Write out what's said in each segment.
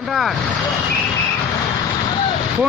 पुणी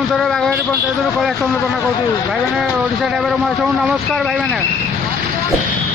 थोड़े बागवानी पंचायत कैलाश चंद्रपणा कहूँ भाई मैंने ओडिशा ड्राइवर मैं सब नमस्कार भाई मैंने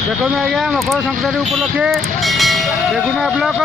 देखो आज्ञा मकर संक्रांति उपलक्षे बेगुनिया ब्लॉक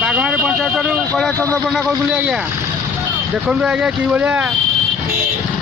बागवानी पंचायत कैलाश चंद्रपणा कहूँ आज्ञा देखो आज्ञा कि भाया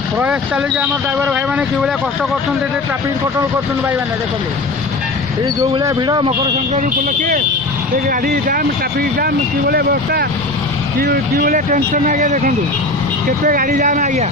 प्रयास चली आम ड्राइवर भाई मैंने कि भाया कष्ट कर ट्राफिक कंट्रोल कर भाई मैंने देखो ये जो भाया भिड़ मकर संक्रांति उपलक्षे गाड़ी जाम ट्राफिक जाम कि भाया व्यवस्था कि भाया टेंशन आज्ञा देखो केते गाड़ी जाम आज्ञा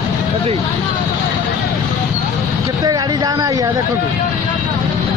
केते गाड़ी जाम आज्ञा देखो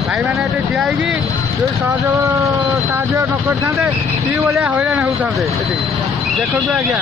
भाई मैंने ये ठिया जो सहयोग न करते कि भाया हईराण होते देखो आज्ञा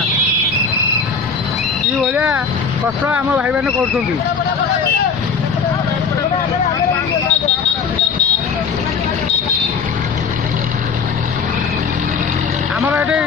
कि भाया कष्ट आम भाई मैंने कर आमर ये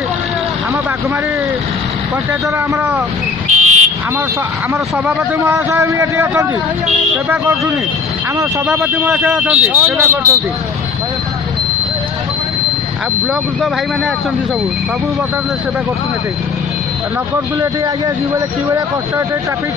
आम बाघमारी पंचायत आमर सभापति महाशय भी ये अच्छा सेवा कर सभापति महाशय अच्छा सेवा कर ब्लॉक तो भाई मैंने सब सब बर्तमान सेवा कर नकरपुर ये आगे कि भाया कष्ट ये ट्राफिक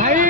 भाई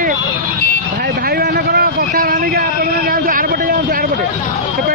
भाई भाई मानक कथा मानिक आप जातु आरपटे जातु आरपटे सेपटे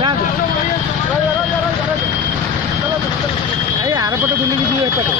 जातु भाई आरपटे बुलिकी जी एपटे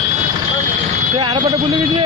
से आरपटे बुलिकी जी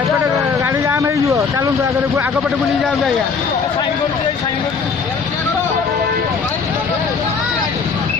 एपटे गाड़ी जाम हो चलते आगे आगपटे बुलिकी जाते आज्ञा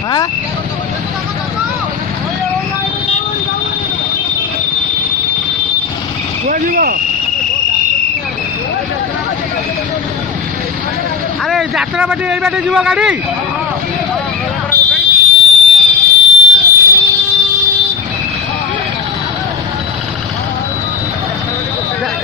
हाँ कुआ जीव अरे यात्रा बाटे ये बाटे जीव गाड़ी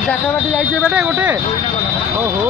यात्रा बाटे जाइए बाटे गोटे ओहो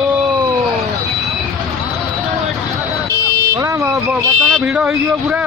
बर्तमान भिड़ हो पूरा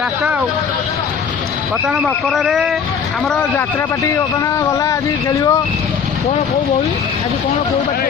रास्ता बर्तमान मकर आमर यात्रा पार्टी बर्तमान गला आज खेल कौन कौ बही आज कौन कौ पार्टी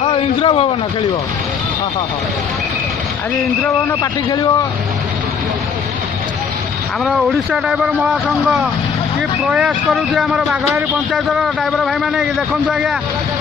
हाँ इंद्र भवन खेल हाँ हाँ हाँ आज इंद्र भवन पार्टी खेल आमर ओडिशा ड्राइवर महासंघ कि प्रयास करुचे आम बागवानी पंचायत ड्राइवर भाई मैंने देखु आज्ञा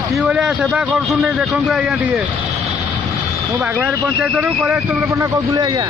कि भाया सेवा कर देखु आज्ञा टे मु बागवानी पंचायत कैलाश चंद्रपणा कहूँ आज्ञा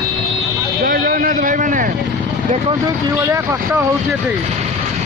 जय जगन्नाथ भाई मैंने देखो कि भाया कष्ट हो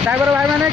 ड्राइवर भाई मैंने